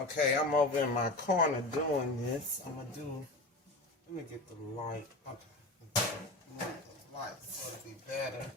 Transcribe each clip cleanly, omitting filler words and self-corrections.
Okay, I'm over in my corner doing this. I'm gonna do, let me get the light. Okay, move the light so it'll be better.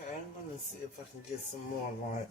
Okay, let me see if I can get some more light.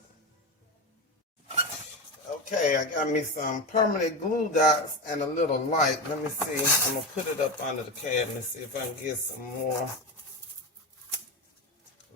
Okay, I got me some permanent glue dots and a little light. Let me see. I'm going to put it up under the cabinet, see if I can get some more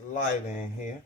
light in here.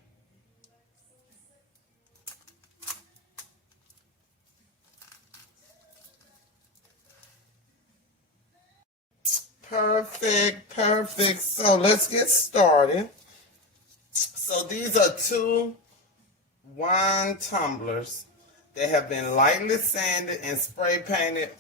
Perfect, perfect. So let's get started. So these are 2 wine tumblers. They have been lightly sanded and spray painted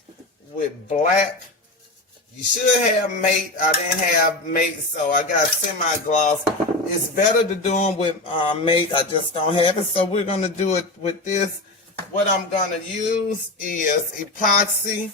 with black. You should have mate. I didn't have mate, so I got semi-gloss. It's better to do them with mate. I just don't have it, so we're going to do it with this. What I'm going to use is epoxy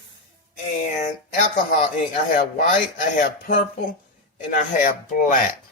and alcohol ink. I have white, I have purple, and I have black.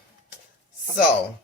So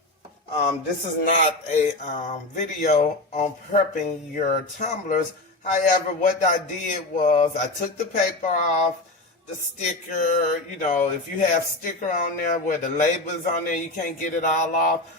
this is not a video on prepping your tumblers. However, what I did was I took the paper off, the sticker. You know, if you have sticker on there where the label is on there, you can't get it all off.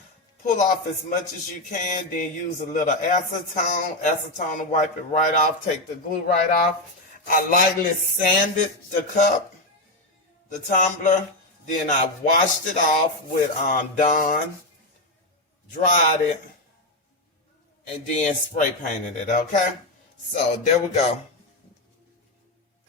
Pull off as much as you can, then use a little acetone to wipe it right off, take the glue right off. I lightly sanded the cup, the tumbler, then I washed it off with Dawn, dried it, and then spray painted it, okay? So there we go.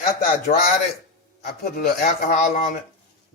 After I dried it, I put a little alcohol on it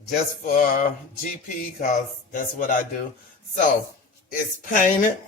just for GP, because that's what I do. So it's painted,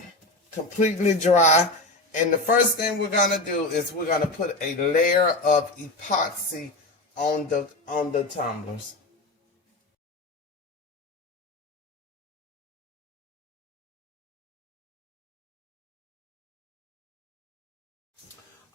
completely dry. And the first thing we're going to do is we're going to put a layer of epoxy on the tumblers.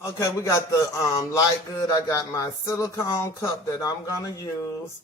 Okay, we got the light good. I got my silicone cup that I'm going to use.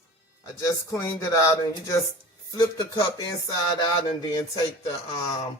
I just cleaned it out, and you just flip the cup inside out and then take the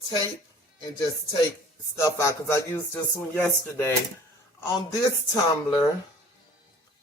tape and just take stuff out, because I used this one yesterday on this tumbler.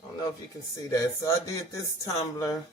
I don't know if you can see that. So I did this tumbler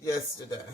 yesterday.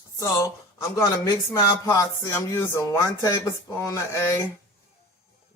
So I'm going to mix my epoxy. I'm using 1 tablespoon of A,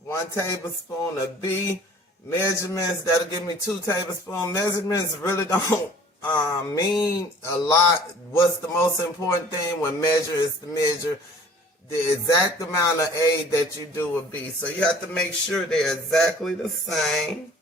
1 tablespoon of B. Measurements, that'll give me 2 tablespoons. Measurements really don't mean a lot. What's the most important thing when measure is to measure the exact amount of A that you do with B. So you have to make sure they're exactly the same.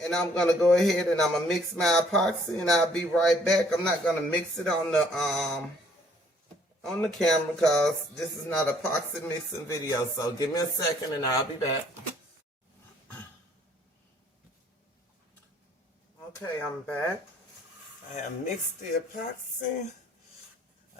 And I'm going to go ahead and I'm going to mix my epoxy, and I'll be right back. I'm not going to mix it on the camera because this is not epoxy mixing video. So give me a second and I'll be back. Okay, I'm back. I have mixed the epoxy.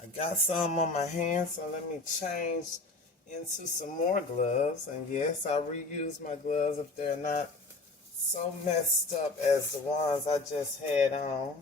I got some on my hands, so let me change into some more gloves. And yes, I reuse my gloves if they're not so messed up as the ones I just had on.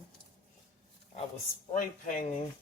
I was spray painting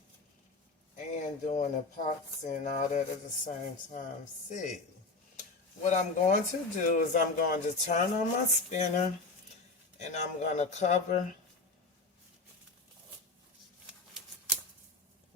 and doing epoxy and all that at the same time. See, what I'm going to do is I'm going to turn on my spinner, and I'm going to cover.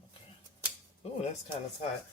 Okay. Ooh, that's kind of tight.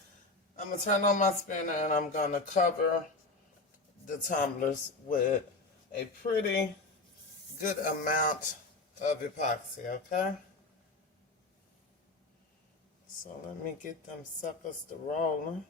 I'm going to turn on my spinner, and I'm going to cover the tumblers with a pretty good amount of epoxy, okay? So let me get them suckers to rolling.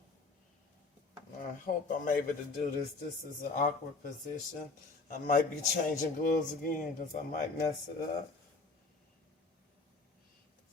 I hope I'm able to do this. This is an awkward position. I might be changing gloves again because I might mess it up.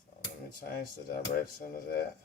So let me change the direction of that.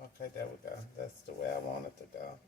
Okay, there we go. That's the way I want it to go.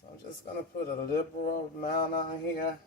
So I'm just going to put a liberal amount on here.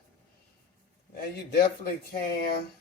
Now you definitely can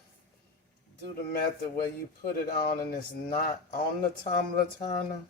do the method where you put it on and it's not on the tumbler turner.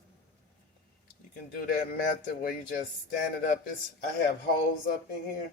You can do that method where you just stand it up. I have holes up in here.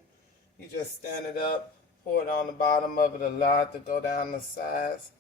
You just stand it up, pour it on the bottom of it, allow it to go down the sides,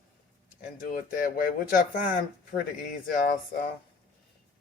and do it that way, which I find pretty easy also.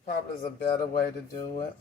Probably is a better way to do it.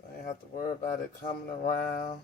So you don't have to worry about it coming around.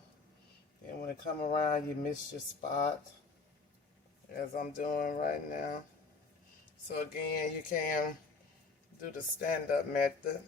And when it come around, you miss your spot, as I'm doing right now. So again, you can do the stand-up method,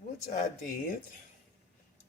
which I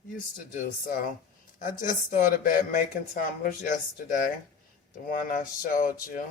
used to do. So I just started back making tumblers yesterday, the one I showed you.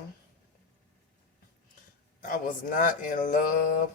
I was not in love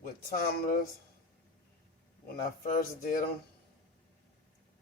with tumblers when I first did them.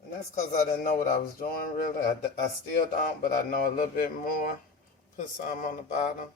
And that's because I didn't know what I was doing, really. I still don't, but I know a little bit more. Put some on the bottom.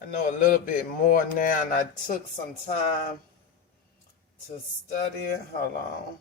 I know a little bit more now, and I took some time to study it. Hold on.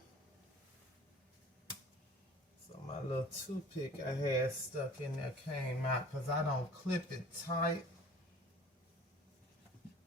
So my little toothpick I had stuck in there came out because I don't clip it tight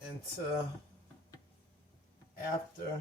until after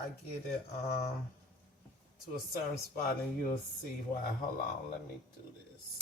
I get it to a certain spot, and you'll see why. Hold on, let me do this.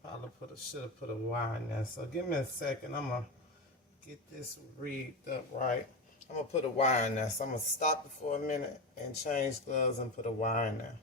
Probably should have put a wire in there. So give me a second. I'm gonna get this rigged up right. I'm gonna put a wire in there. So I'm gonna stop it for a minute and change gloves and put a wire in there.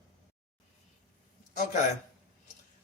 Okay.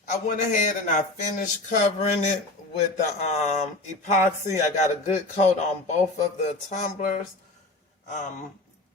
I went ahead and I finished covering it with the epoxy. I got a good coat on both of the tumblers. I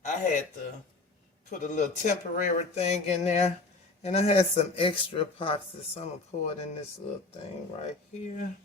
had to put a little temporary thing in there. And I had some extra epoxy, so I'm going to pour it in this little thing right here.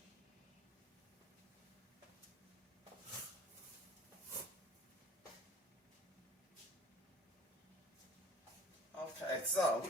Okay, so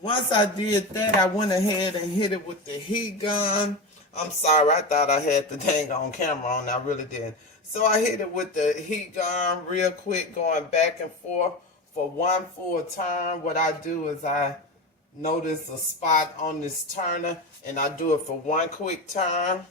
once I did that, I went ahead and hit it with the heat gun. I'm sorry, I thought I had the dang on camera on. I really didn't. So I hit it with the heat gun real quick, going back and forth for one full turn. What I do is I notice a spot on this turner, and I do it for one quick turn,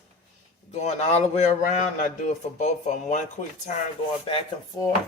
going all the way around. And I do it for both of them, one quick turn, going back and forth.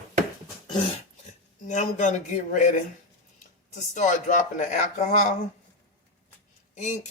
Now I'm going to get ready to start dropping the alcohol ink.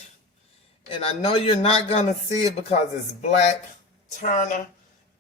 And I know you're not going to see it because it's black turner,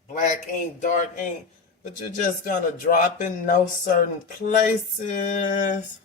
black ink, dark ink. But you're just going to drop in no certain places.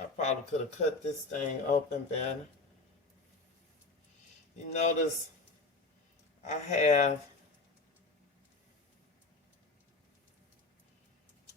I probably could have cut this thing open better. You notice I have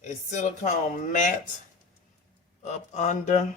a silicone mat up under.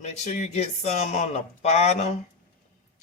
Make sure you get some on the bottom.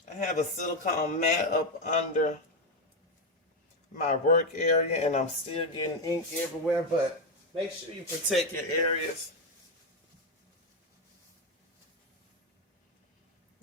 I have a silicone mat up under my work area, and I'm still getting ink everywhere, but make sure you protect your areas.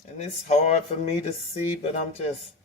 And it's hard for me to see, but I'm just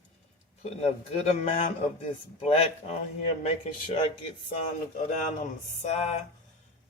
putting a good amount of this black on here, making sure I get some to go down on the side.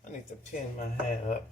I need to pin my hair up.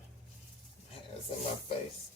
My hair's in my face.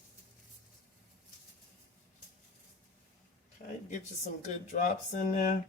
Okay, get you some good drops in there.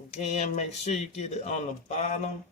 Again, make sure you get it on the bottom.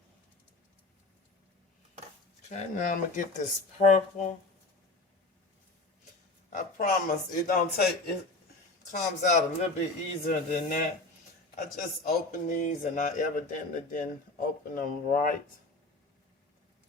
Okay, now I'm going to get this purple. I promise it comes out a little bit easier than that. I just opened these and I evidently didn't open them right.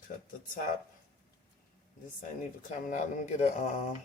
Cut the top. This ain't even coming out. Let me get a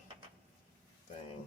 thing.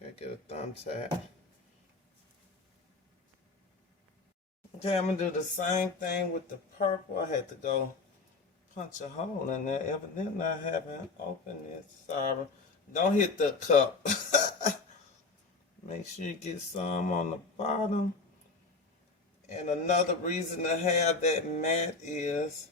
Gotta get a thumbtack. Okay, I'm gonna do the same thing with the purple. I had to go punch a hole in there. Evidently, I haven't opened it. Sorry. Don't hit the cup. Make sure you get some on the bottom. And another reason to have that mat is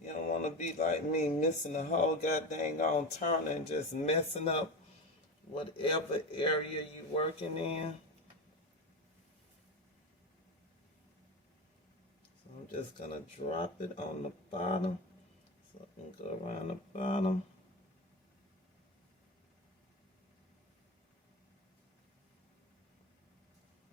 you don't want to be like me, missing the whole goddamn on turn and just messing up whatever area you're working in. So I'm just going to drop it on the bottom. So I can go around the bottom.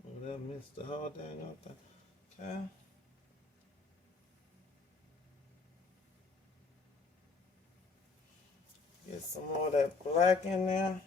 Oh, that missed the whole dang thing. Okay. Get some more of that black in there.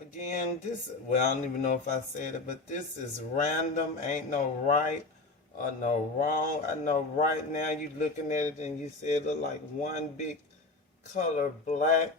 Again, this, well, I don't even know if I said it, but this is random. Ain't no right or no wrong. I know right now you looking at it and you say it look like one big color black,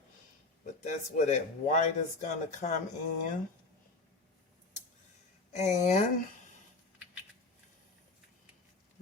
but that's where that white is gonna come in. And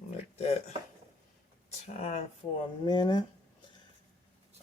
let that turn for a minute.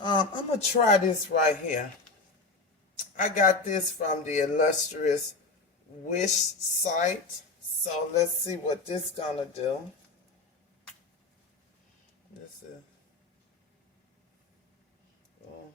I'm gonna try this right here. I got this from the illustrious Wish site. So let's see what this gonna do. This is, oh,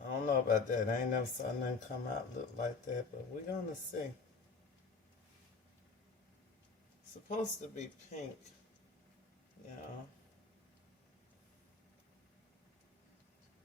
I don't know about that. I ain't never saw nothing come out look like that, but we're gonna see. It's supposed to be pink, yeah.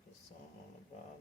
Put some on the bottom.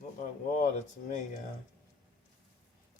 Look like water to me, y'all.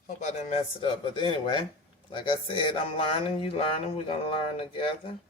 Hope I didn't mess it up. But anyway, like I said, I'm learning, you learning. We're going to learn together.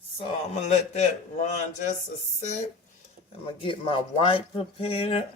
So I'm going to let that run just a sec. I'm going to get my white prepared.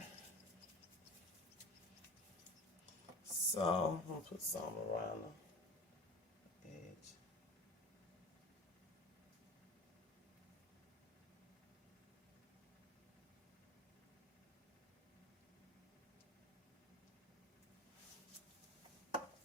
So I'm going to put some around the edge.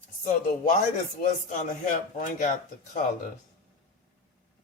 So the white is what's going to help bring out the colors.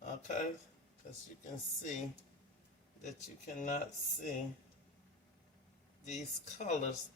Okay? Because you can see that you cannot see these colors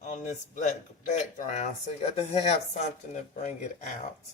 on this black background. So you got to have something to bring it out.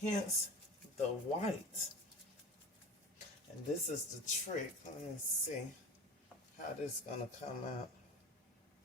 Hence the white. And this is the trick. Let me see how this is going to come out.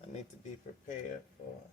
I need to be prepared for it.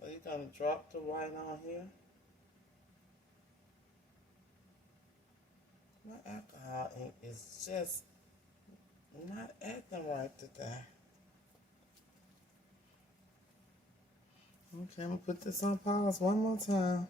So you're going to drop the white on here. My alcohol ink is just not acting right today. Okay, I'm going to put this on pause one more time.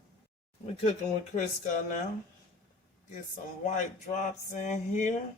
We're cooking with Crisco now. Get some white drops in here.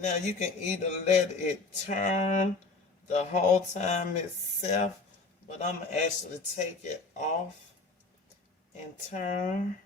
Now you can either let it turn the whole time itself, but I'm going to actually take it off and turn.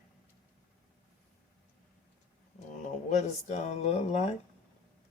I don't know what it's going to look like.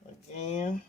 Again,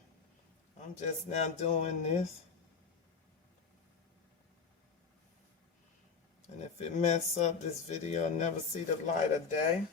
I'm just now doing this. And if it messes up, this video will never see the light of day.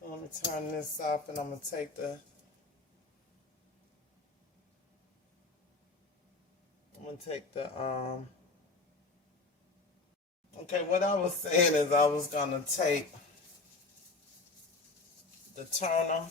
So let me turn this off and I'm going to take the okay, what I was saying is I was going to take the turner,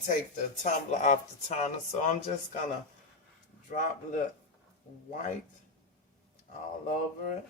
take the tumbler off the turner. So I'm just going to drop the white all over it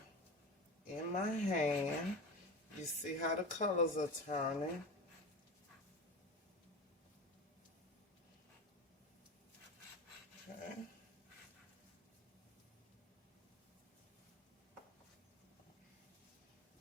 in my hand. You see how the colors are turning. Okay.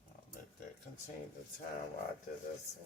I'll let that continue to turn while I do this.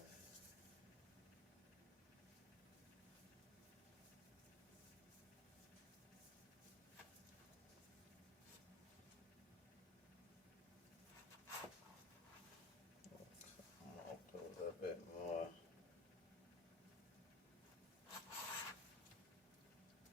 I'll put a little bit more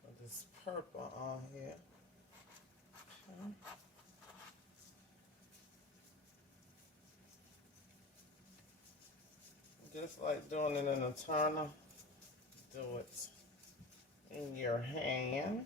of this purple on here. Just like doing it in a turner, do it in your hand.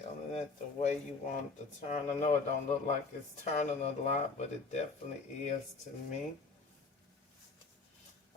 Telling it the way you want it to turn. I know it don't look like it's turning a lot, but it definitely is to me.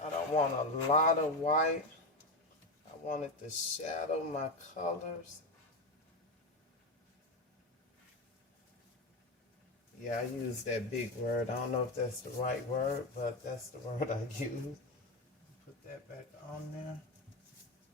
I don't want a lot of white. I want it to shadow my colors. Yeah, I use that big word. I don't know if that's the right word, but that's the word I use. Put that back on there.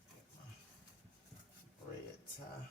Get my red tie.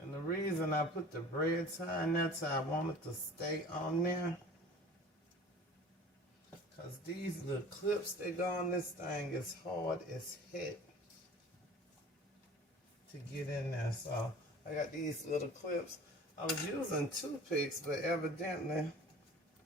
And the reason I put the red tie in there, so I want it to stay on there. Because these little clips that go on this thing is hard as heck to get in there. So I got these little clips. I was using toothpicks, but evidently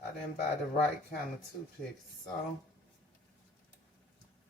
I didn't buy the right kind of toothpicks. So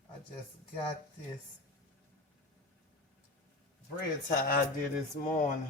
I just got this braid tie I did this morning.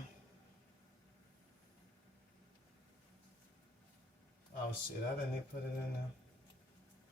Oh shit, I didn't even put it in there.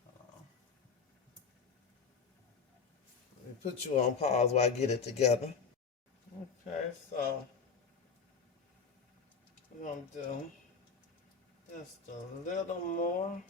Hold on. Let me put you on pause while I get it together. Okay, so we're gonna do just a little more,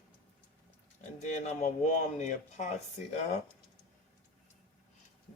and then I'm gonna warm the epoxy up.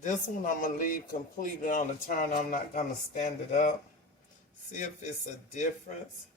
This one I'm going to leave completely on the turner. I'm not going to stand it up. See if it's a difference.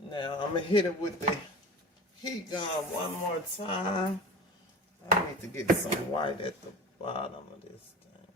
Now I'm going to hit it with the heat gun one more time. I need to get some white at the bottom of this thing.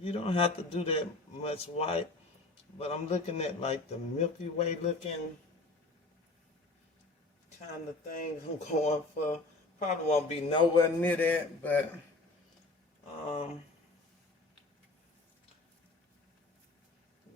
You don't have to do that much white, but I'm looking at like the Milky Way looking kind of thing I'm going for. Probably won't be nowhere near that, but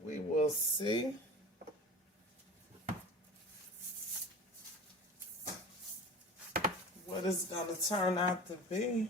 we will see. What it's going to turn out to be.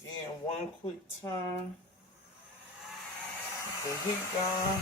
Again, one quick turn. The heat gun.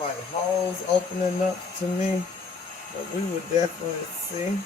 Like holes opening up to me, but we would definitely see.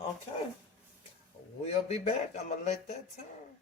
Okay, we'll be back. I'm gonna let that turn.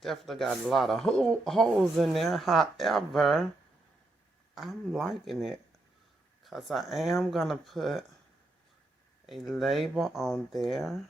Definitely got a lot of holes in there. However, I'm liking it because I am gonna put a label on there.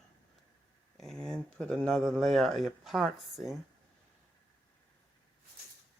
And put another layer of epoxy.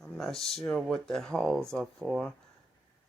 I'm not sure what the holes are for.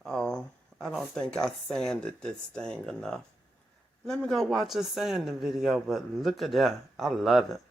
Oh, I don't think I sanded this thing enough. Let me go watch a sanding video, but look at that. I love it.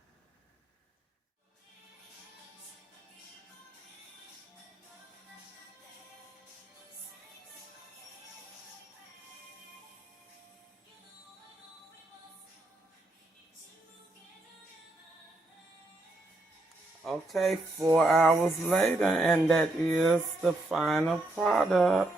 Okay, 4 hours later, and that is the final product.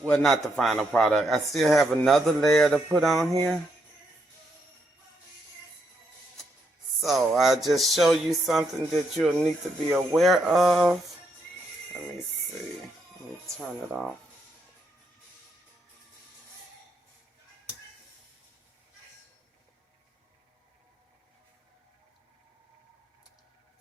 Well, not the final product. I still have another layer to put on here. So I'll just show you something that you'll need to be aware of. Let me see. Let me turn it off.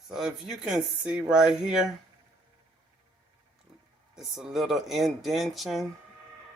So if you can see right here, it's a little indentation,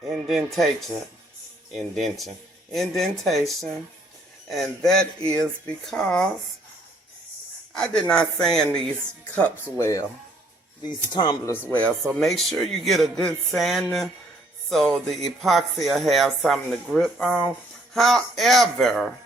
and that is because I did not sand these cups well, these tumblers well. So make sure you get a good sander so the epoxy will have something to grip on. However,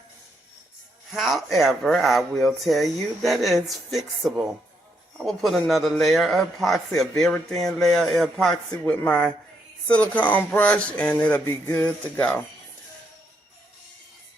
I will tell you that it's fixable. I will put another layer of epoxy, a very thin layer of epoxy with my silicone brush, and it'll be good to go.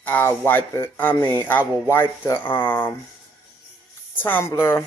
I will wipe the tumbler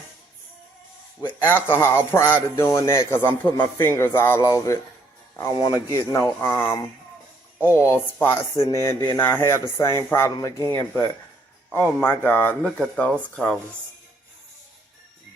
with alcohol prior to doing that because I'm putting my fingers all over it. I don't want to get no oil spots in there, and then I have the same problem again. But oh my God, look at those colors.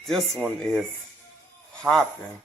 This one is popping.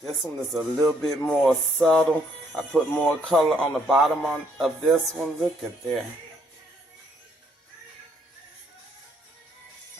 This one is a little bit more subtle. I put more color on the bottom of this one. Look at that.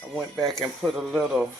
I went back and put a little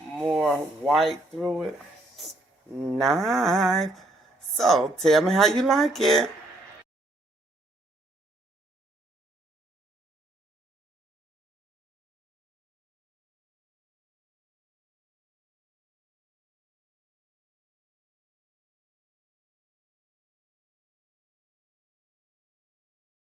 more white through it. Nice. So tell me how you like it.